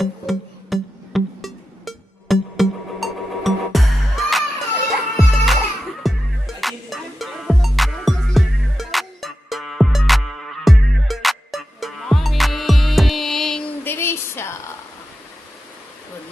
Good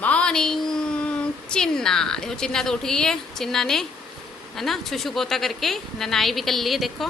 morning चिन्ना। देखो चिन्ना तो उठ गई है। चिन्ना ने है ना छुछू पोता करके ननाई भी कर ली है। देखो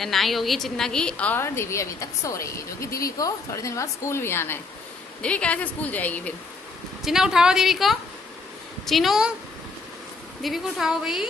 ननाई होगी चिन्ना की। और दिव्य अभी तक सो रही है, जो कि दिव्य को थोड़े दिन बाद स्कूल भी आना है। दिव्य कैसे स्कूल जाएगी फिर? चिन्ना उठाओ दिव्य को। चिनू दिव्य को उठाओ भाई।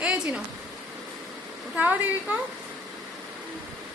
ए चिनू उठाओ दिव्य को।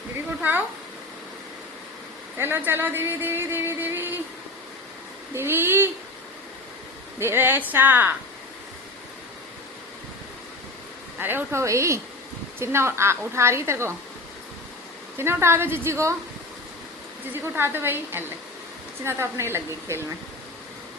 दिव्य को उठाओ। चलो चलो दिव्य दिव्य दिव्य दिव्य दिव्य दिवेशा। अरे उठो भाई। चिन्ना उठा रही तेरे को। चिन्ना उठा दो जिज्जी को। जिज्जी को उठा दो भाई। अल्ले चिन्ना तो अपने ही लग गई खेल में।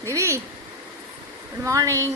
दीदी good morning.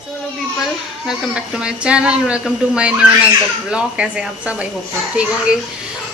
Hello people, welcome back to my channel, welcome to my new another blog. कैसे आप सब? आई होप सब ठीक होंगे।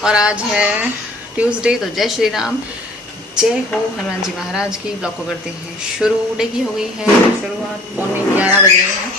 और आज है ट्यूसडे, तो जय श्री राम, जय हो हनुमान जी महाराज की। ब्लॉग को करते हैं शुरू। डे की हो गई है शुरुआत, 11:15 बज गए हैं।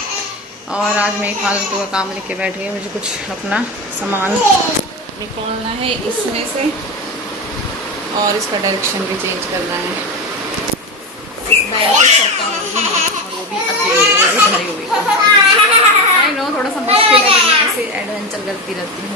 और आज मैं फालतू का काम लेके बैठ गई। मुझे कुछ अपना सामान निकालना है इसमें से, और इसका डायरेक्शन भी चेंज करना है। इस बैग को सरका होगी और वो भी अकेले, वो भी भरी हुई। आई नो थोड़ा सा मुश्किल है, मैं ऐसे एडवेंचर करती रहती हूँ।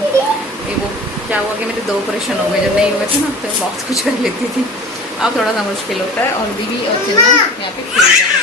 ये वो क्या हुआ कि मेरे 2 ऑपरेशन हो गए। जब नहीं हुए थे ना तो बहुत कुछ कर लेती थी। अब थोड़ा सा मुश्किल होता है। और दीदी और चिन्ना यहाँ पे खेल रहे हैं।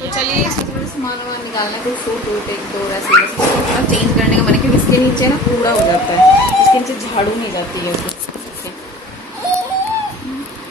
तो चलिए इसमें थोड़ा सामान वामान निकालना है। कोई सूट वूट 1-2 ऐसे थोड़ा चेंज करने का मन है, क्योंकि इसके नीचे ना कूड़ा हो जाता है। इसके नीचे झाड़ू नहीं जाती है।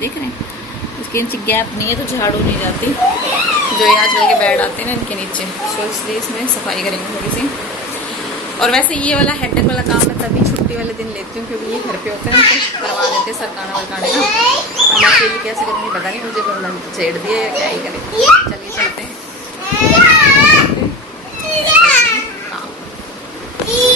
देख रहे हैं इसके नीचे गैप नहीं है, तो झाड़ू नहीं जाती। जो ये आजकल के बेड आते हैं ना इनके नीचे, तो इसलिए इसमें सफाई करेंगे थोड़ी सी। और वैसे ये वाला हेडेक वाला काम मैं तभी छुट्टी वाले दिन लेती हूँ, क्योंकि ये घर पे होते हैं तो करवा देते हैं सरकाना वरकाने का। और मैं अकेले कैसे करूँगी पता नहीं, मुझे तो छेड़ दिए या क्या ही करें। चलिए चलते हैं।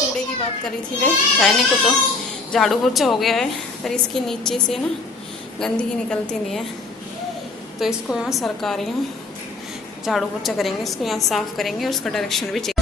कूड़े की बात करी थी मैं। कहने को तो झाड़ू पोछा हो गया है, पर इसके नीचे से ना गंदगी निकलती नहीं है, तो इसको मैं सरका रही हूँ। झाड़ू पोछा करेंगे, इसको यहाँ साफ करेंगे और उसका डायरेक्शन भी चेंज।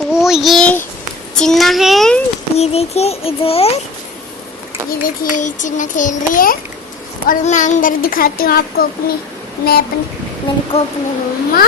तो ये चिन्ना है, ये देखिए इधर, ये देखिए चिन्ना खेल रही है। और मैं अंदर दिखाती हूँ आपको मेरे को अपनी मम्मा।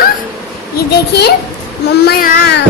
ये देखिए मम्मा यहाँ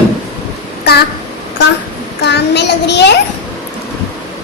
काम में लग रही है।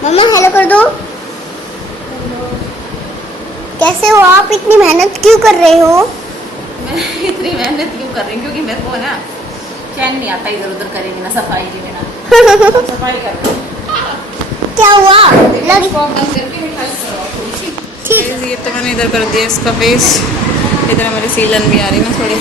मम्मा हेलो कर दो। कैसे हो आप? इतनी मेहनत क्यों कर रहे हो? मैं इतनी मेहनत क्यों कर रही हूँ? क्योंकि मेरे को ना चैन नहीं आता इधर उधर करेगी ना सफाई जी में ना। सफाई करते क्या हुआ? ये तो मैंने इधर कर दिया इसका फेस। इधर हमारी सीलन भी आ रही ना थोड़ी।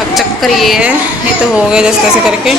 अब चक्कर ये है, ये तो हो गया जैसे तैसे करके।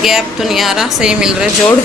गैप तो नहीं आ रहा, सही मिल रहा है जोड़।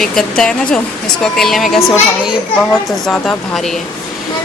एक गद्दा है ना जो, इसको अकेले में कैसे उठाऊंगी? ये बहुत ज़्यादा भारी है,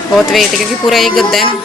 बहुत वेट है, क्योंकि पूरा एक गद्दा है ना।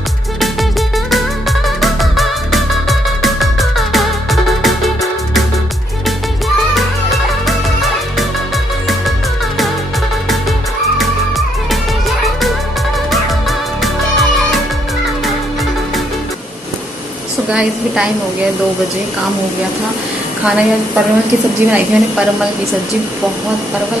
गाइस भी टाइम हो गया 2 बजे, काम हो गया था। खाना या परवल की सब्ज़ी बनाई थी मैंने, परवल की सब्ज़ी बहुत परवल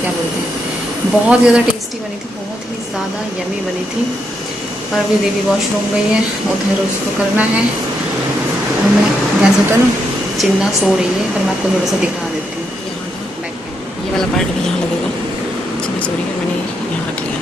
क्या बोलते हैं, बहुत ज़्यादा टेस्टी बनी थी, बहुत ही ज़्यादा यमी बनी थी। और अभी देवी वॉशरूम गई है, उधर उसको करना है। और मैं जैसे होता ना चिन्ना सो रही है, पर मैं आपको थोड़ा सा दिखा देती हूँ। यहाँ ना बैक में ये वाला पार्ट भी यहाँ लगेगा। चिन्ना सो रही है, मैंने यहाँ रख लिया,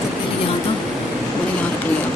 पहले यहाँ था मैंने यहाँ रख लिया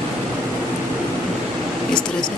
इस तरह से।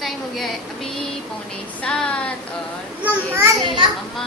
टाइम हो गया है अभी 6:45 और मम्मा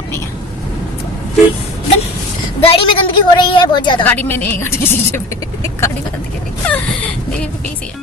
नहीं है। गाड़ी में गंदगी हो रही है बहुत ज्यादा। गाड़ी में नहीं, गाड़ी की शीशे पे गाड़ी में गंदगी नहीं, देवी पे पीसी है।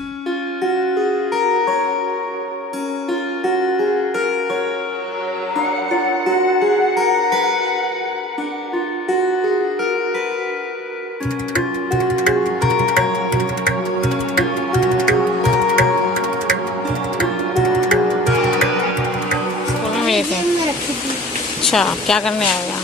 अच्छा, क्या करने आए यहाँ?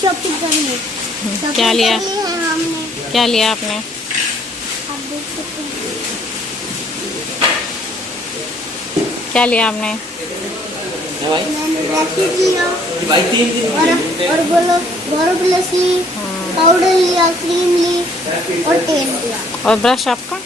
शॉपिंग करने। क्या लिया? हमने क्या लिया आपने? आप देख सकते हैं। क्या लिया आपने? मैंने रैकेट लिया और बोलो लस्सी, पाउडर लिया, क्रीम ली और तेल लिया। और ब्रश आपका?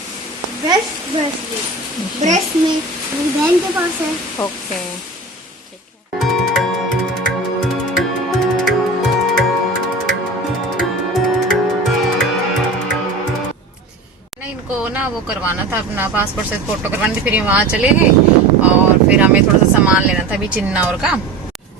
ब्रश ली। ब्रश में मेरी बहन के पास है। ओके, ठीक है। इनको ना वो करवाना था, अपना पासपोर्ट से फोटो करवानी थी, फिर ये वहाँ चले गए। और फिर हमें थोड़ा सा सामान लेना था अभी चिन्ना और का।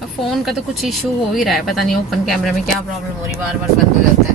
और फोन का तो कुछ इशू हो ही रहा है, पता नहीं ओपन कैमरा में क्या प्रॉब्लम हो रही, बार बार बंद हो जाता है।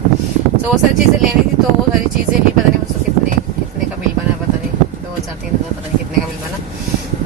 तो वो सारी चीजें लेनी थी, तो वो सारी चीजें ली, पता नहीं उसको कितने का बिल बना, पता नहीं 2,000-3,000 पता नहीं कितने का बिल बना।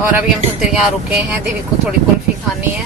और अभी हम सोचते यहाँ रुके हैं, देवी को थोड़ी कुल्फी खानी है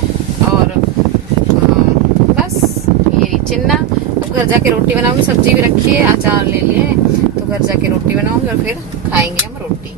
और बस ये चिन्ना। अब घर जाके रोटी बनाऊंगी, सब्जी भी रखी है, अचार ले लिए, तो घर जाके रोटी बनाऊंगी और फिर खाएंगे हम रोटी।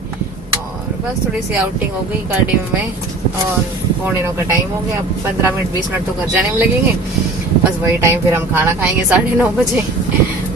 और बस थोड़ी सी आउटिंग हो गई गाड़ी में, और 9:15 का टाइम हो गया। अब 15 मिनट 20 मिनट तो घर जाने में लगेंगे, बस वही टाइम फिर हम खाना खाएंगे 9:30 बजे।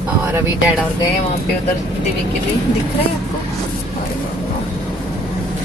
और अभी डैड और गए वहाँ पे, उधर देवी के लिए दिख रहा है आपको,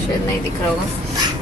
शायद नहीं दिख रहा होगा।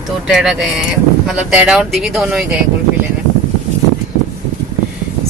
तो डैडा गए हैं, मतलब डैडा और दीदी दोनों ही गए कुल्फी लेने।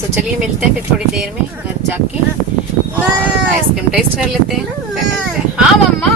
तो चलिए मिलते हैं फिर थोड़ी देर में घर जाके, और आइसक्रीम टेस्ट कर लेते हैं, फिर मिलते हैं। हाँ मम्मा,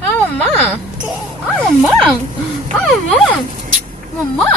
हाँ मम्मा, हाँ मम्मा, हाँ मम्मा, मम्मा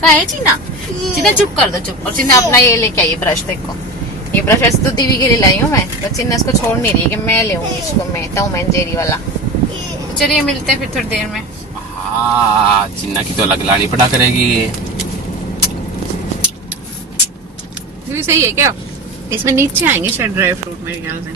कहाँ है चीना? चीना चुप कर दो, चुप। और चीना अपना ये लेके आई ब्रश, देखो ये ब्रश ऐसे तो दीवी के लिए लाई हूँ मैं, तो चीना इसको छोड़ नहीं रही कि मैं ले इसको, मैं टॉम एंड जेरी वाला। तो चलिए मिलते हैं फिर थोड़ी देर में। हाँ, चिन्ना की तो अलग लाड़ी पड़ा करेगी। ये सही है क्या? इसमें नीचे आएंगे शायद ड्राई फ्रूट मेरे ख्याल से।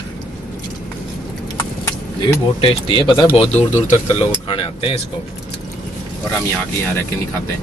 ये भी बहुत टेस्टी है, पता है, बहुत दूर दूर तक लोग खाने आते हैं इसको, और हम यहाँ के यहाँ रह के नहीं खाते।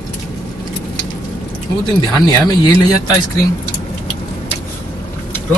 वो दिन ध्यान नहीं आया, मैं ये ले जाता आइसक्रीम। तो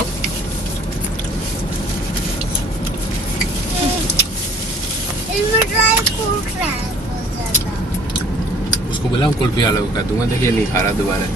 इसमें ड्राई फ्रूट है बहुत ज्यादा। उसको बोला कुल्फी वाले को कह दूंगा, देखिए नहीं खा रहा दोबारा,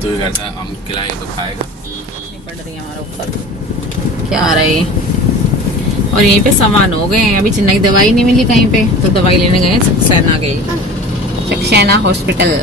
तो ये कहता है हम खिलाएंगे तो खाएगा। पड़ रही है हमारे ऊपर, क्या आ रहा है ये? और यहीं पे सामान हो गए हैं, अभी चिन्ना की दवाई नहीं मिली कहीं पे, तो दवाई लेने गए सक्सेना गई, सक्सेना हॉस्पिटल।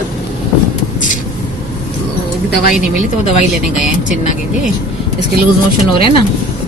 तो दवाई नहीं मिली तो वो दवाई लेने गए हैं चिन्ना के लिए, इसके लूज मोशन हो रहे हैं ना,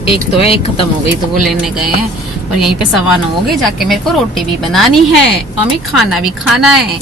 एक तो है, एक खत्म हो गई, तो वो लेने गए हैं। और यहीं पे सामान हो गए, जाके मेरे को रोटी भी बनानी है, हमें खाना भी खाना है।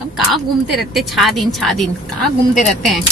अब कहाँ घूमते रहते, छा दिन कहाँ घूमते रहते हैं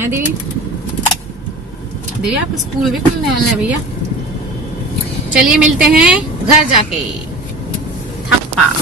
दीदी? दीदी आपका स्कूल भी खुलने वाला है भैया। चलिए मिलते हैं घर जाके, थप्पा।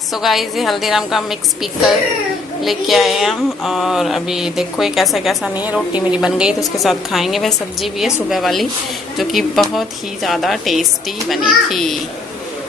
सो गाइस, ये हल्दीराम का मिक्स पिकल लेके आए हैं हम, और अभी देखो ये कैसा कैसा नहीं है। रोटी मेरी बन गई तो उसके साथ खाएंगे। वह सब्जी भी है सुबह वाली, जो कि बहुत ही ज़्यादा टेस्टी बनी थी।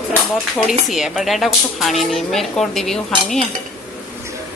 फिर बहुत थोड़ी सी है, पर डैडा को तो खानी नहीं, मेरे को और दीदी को खानी है।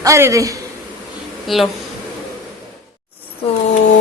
अरे रे लो, तो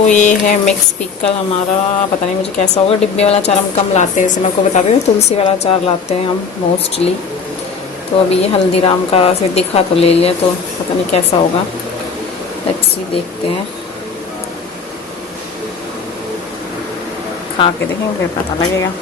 ये है मिक्स पिकल हमारा। पता नहीं मुझे कैसा होगा। डिब्बे वाला अचार हम कम लाते हैं, जैसे मैं आपको बता दें तुलसी वाला अचार लाते हैं हम मोस्टली। तो अभी ये हल्दीराम का फिर दिखा तो ले लिया, तो पता नहीं कैसा होगा, लेट्स सी, देखते हैं, खा के देखेंगे फिर पता लगेगा।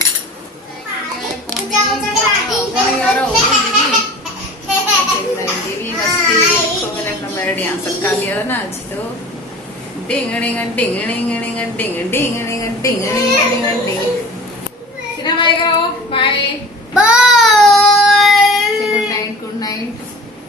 सरका लिया ना आज तो डिंग डिंग डिंग डिंग डिंग डिंग डिंग डिंग डिंग डिंग डिंग। सिनेमा आएगा, bye bye. Good night, good night,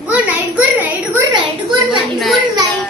good night, good night, good night, good night, good night.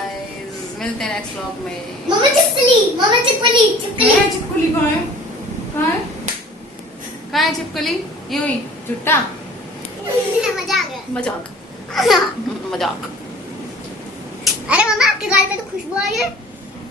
मिलते हैं नेक्स्ट व्लॉग में। मम्मा चिपकली, मम्मा चिपकली, चिपकली। चिपकली कहाँ है? कहाँ है? कहाँ है चिपकली? यूं ही झुट्टा मजा आ गया। मजाक मजाक। अरे मम्मा, आपके गाल पे तो खुशबू आ रही है,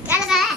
क्या लगा है?